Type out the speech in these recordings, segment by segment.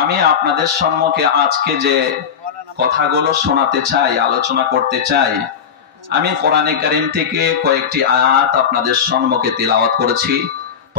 আমি আপনাদের সম্মুখে আজকে যে কথাগুলো শোনাতে চাই, আলোচনা করতে চাই, আমি কোরআনে কারীম থেকে কয়েকটি আয়াত আপনাদের সম্মুখে তিলাওয়াত করেছি।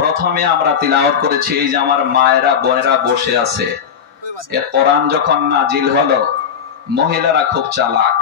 প্রথমে আমরা তিলাওয়াত করেছি, এই যে আমার মায়েরা বোনেরা বসে আছে, এ কোরআন যখন নাজিল হলো, মহিলারা খুব চালাক,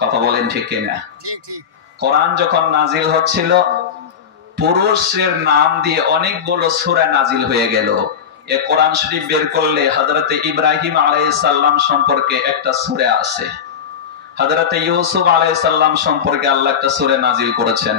কথা বলেন ঠিক কিনা? কোরআন যখন নাজিল হচ্ছিল, পুরুষের নাম দিয়ে অনেকগুলো সূরা নাজিল হয়ে গেল। এ কোরআন শরীফ বের করলে হযরতে ইব্রাহিম আলাইহিস সালাম সম্পর্কে একটা সূরা আছে, হযরতে ইউসুফ আলাইহিস সালাম সম্পর্কে আল্লাহ একটা সূরা নাজিল করেছেন,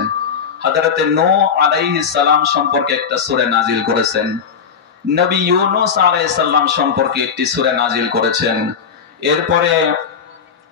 হযরতে নূহ আলাইহিস সালাম সম্পর্কে একটা সূরা নাজিল করেছেন, নবী ইউনূস আলাইহিস সালাম সম্পর্কে একটি সূরা নাজিল করেছেন, এরপরে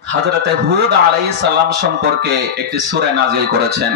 হযরতে হুদ আলাইহিস সালাম সম্পর্কে একটি সূরা নাজিল করেছেন।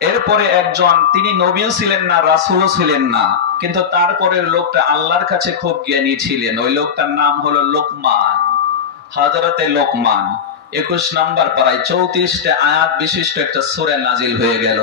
এরপরে একজন, তিনি নবীও ছিলেন না, রাসূলও ছিলেন না, কিন্তু তারপরের লোকটা আল্লাহর কাছে খুব জ্ঞানী ছিলেন। ওই লোকটার নাম হলো লোকমান, হযরতে লোকমান। 21 নম্বর পারায় 34টা আয়াত বিশিষ্ট একটা সূরা নাজিল হয়ে গেল।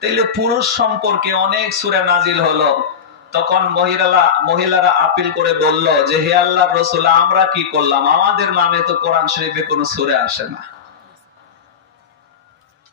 তাইলে পুরুষ সম্পর্কে অনেক সূরা নাজিল হলো। তখন মহিলারা আপিল করে বলল যে, হে আল্লাহর রাসূল, আমরা কি করলাম? আমাদের নামে তো কোরআন শরীফে কোনো সূরা আসে না।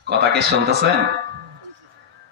কথা কি শুনতেছেন?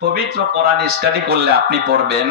পবিত্র কোরআন স্টাডি করলে আপনি পড়বেন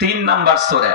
3 নাম্বার সূরা,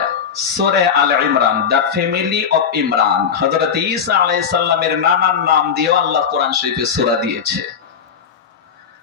সূরা আল ইমরান, দা ফ্যামিলি অফ ইমরান। হযরত ঈসা আলাইহিস সালামের নানার নাম দিয়ে আল্লাহ কোরআন শরীফে সূরা দিয়েছে।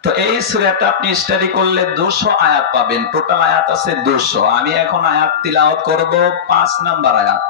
তো এই সূরাটা আপনি স্টাডি করলে 200 আয়াত পাবেন। টোটাল আয়াত আছে 200। আমি এখন আয়াত তিলাওয়াত করব 5 নাম্বার আয়াত।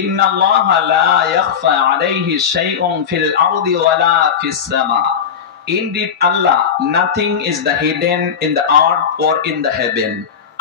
ইন্নাল্লাহা লা ইয়াখফা আলাইহি শাইউন ফিল আরদি ওয়ালা ফিস সামা। Indeed Allah, nothing is the hidden in the earth or in the heaven.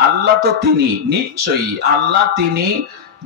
আল্লাহ তো তিনি, নিশ্চয়ই আল্লাহ তিনি,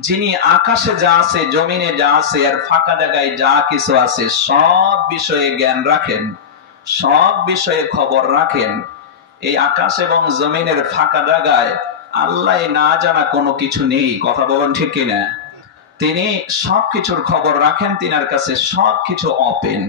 যিনি আকাশে যা আছে, জমিনে যা আছে, আর ফাঁকা জায়গায় যা কিছু আছে, সব বিষয়ে জ্ঞান রাখেন, সব বিষয়ে খবর রাখেন। এই আকাশ এবং জমিনের ফাঁকা জায়গায় আল্লাহ না জানা কোনো কিছু নেই। কথা বলেন ঠিক কিনা? তিনি সবকিছুর খবর রাখেন, তিনার কাছে সবকিছু ওপেন।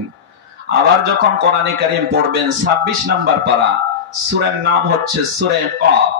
আবার যখন কোরআনে কারীম পড়বেন 26 নাম্বার পারা, সূরার নাম হচ্ছে সূরা কফ।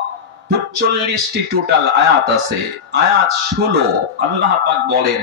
45টি টোটাল আয়াত আছে। আয়াত 16 আল্লাহ পাক বলেন,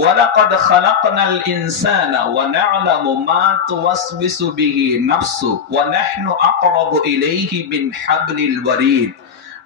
ওয়ালাকাদ খালাকনাল ইনসানা ওয়া না'লামু মা তুওয়াসবিসু বিহি নাফসু ওয়া নাহনু আকরাবু ইলাইহি মিন হাবলিল ওয়ারিদ।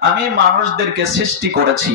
আমি মানুষদেরকে সৃষ্টি করেছি,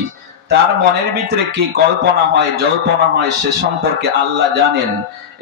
তার মনের ভিতরে কি কল্পনা হয়, জল্পনা হয়, সে সম্পর্কে আল্লাহ জানেন।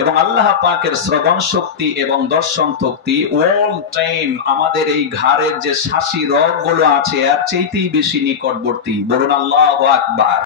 এবং আল্লাহ পাকের শ্রবণ শক্তি এবং দর্শন শক্তি অল টাইম আমাদের এই ঘাড়ের যে শাসি রগগুলো আছে, এর চাইতেই বেশি নিকটবর্তী। বলুন আল্লাহু আকবার।